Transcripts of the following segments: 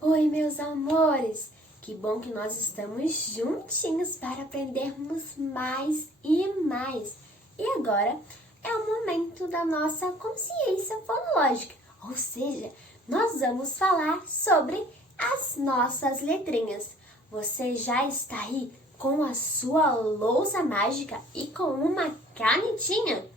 Oi, meus amores! Que bom que nós estamos juntinhos para aprendermos mais e mais. E agora é o momento da nossa consciência fonológica, ou seja, nós vamos falar sobre as nossas letrinhas. Você já está aí com a sua lousa mágica e com uma canetinha?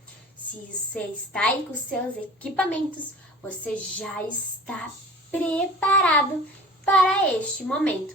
Se você está aí com seus equipamentos, você já está preparado para este momento.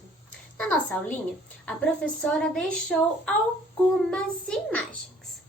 Na nossa aulinha, a professora deixou algumas imagens.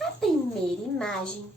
A primeira imagem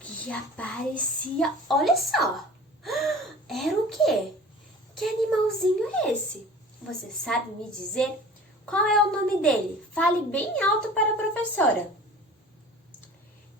que aparecia, olha só, era o quê? Que animalzinho é esse? Você sabe me dizer? Qual é o nome dele? Fale bem alto para a professora.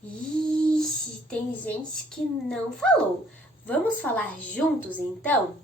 Ixi, tem gente que não falou. Vamos falar juntos, então?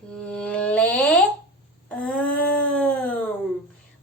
Leão.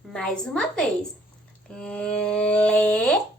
Mais uma vez. Leão.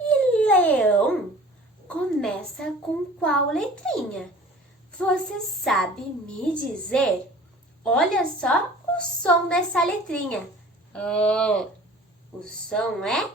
E leão começa com qual letrinha? Você sabe me dizer? Olha só o som dessa letrinha. O som é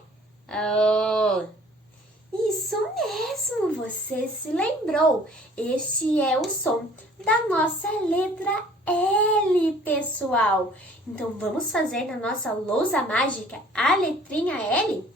Isso mesmo, você se lembrou. Este é o som da nossa letra L, pessoal. Então, vamos fazer na nossa lousa mágica a letrinha L?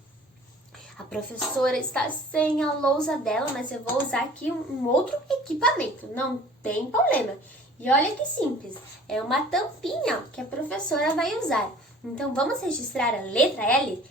A professora está sem a lousa dela, mas eu vou usar aqui um outro equipamento. Não tem problema. E olha que simples, é uma tampinha que a professora vai usar. Então, vamos registrar a letra L?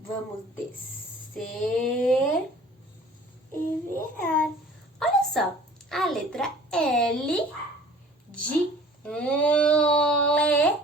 Vamos descer e virar. Olha só, a letra L de leão.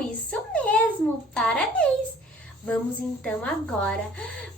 Isso mesmo, parabéns. Vamos então agora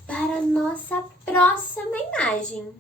para a nossa próxima imagem.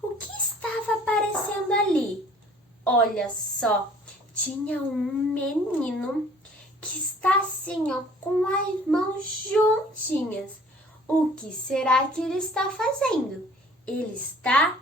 O que estava aparecendo ali? Olha só, tinha um menino que está assim, ó, com as mãos juntinhas. O que será que ele está fazendo? Ele está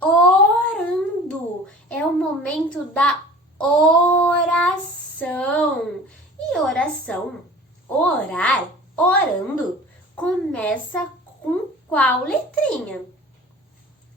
orando. É o momento da oração. E oração, orar, orando, começa com qual letrinha?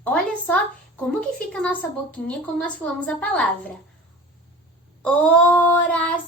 Olha só como que fica a nossa boquinha quando nós falamos a palavra oração.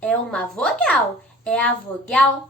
É uma vogal, é a vogal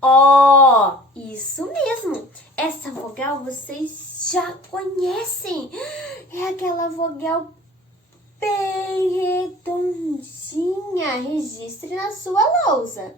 O. Isso mesmo, essa vogal vocês já conhecem. É aquela vogal bem redondinha. Registre na sua lousa.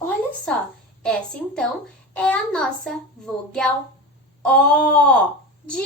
Olha só, essa então é a nossa vogal O de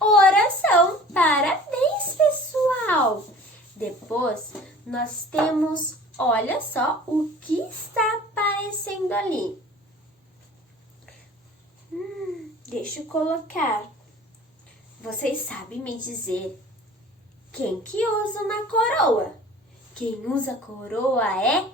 oração. Parabéns, pessoal! Depois, nós temos, olha só, o que está aparecendo ali. Deixa eu colocar. Vocês sabem me dizer quem que usa uma coroa? Quem usa coroa é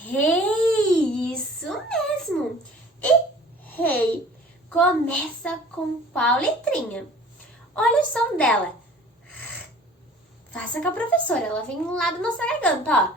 rei. Isso mesmo. E rei começa com qual letrinha? Olha o som dela. Faça com a professora, ela vem lá da nossa garganta, ó.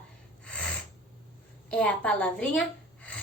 É a palavrinha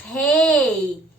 rei.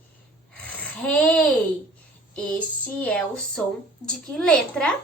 Rei. Este é o som de que letra?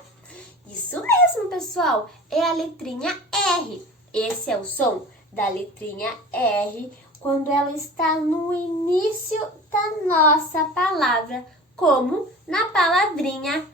Isso mesmo, pessoal. É a letrinha R. Esse é o som da letrinha R quando ela está no início da nossa palavra, como na palavrinha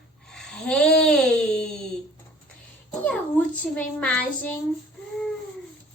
rei. E a última imagem,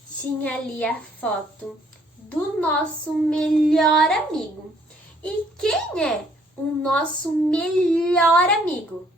tinha ali a foto do nosso melhor amigo. E quem é o nosso melhor amigo?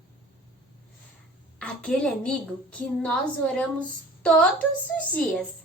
Aquele amigo que nós oramos todos os dias.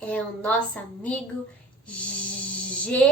É o nosso amigo Jesus.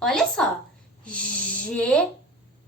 Olha só, Jesus.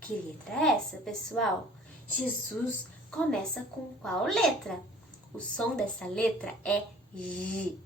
Que letra é essa, pessoal? Jesus começa com qual letra? O som dessa letra é J.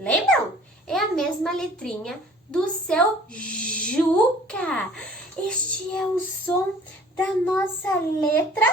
Lembram? É a mesma letrinha do seu Juca. Este é o som da nossa letra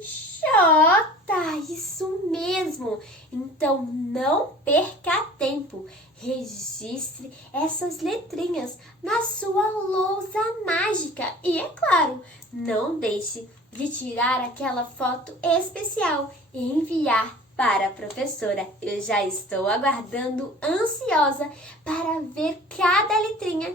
J. Isso mesmo. Então não perca tempo. Registre essas letrinhas na sua lousa mágica. E é claro, não deixe de tirar aquela foto especial e enviar para a professora. Eu já estou aguardando ansiosa para ver cada letrinha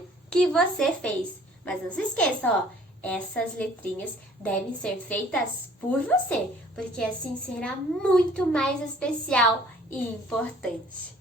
que você fez. Mas não se esqueça, ó, essas letrinhas devem ser feitas por você, porque assim será muito mais especial e importante.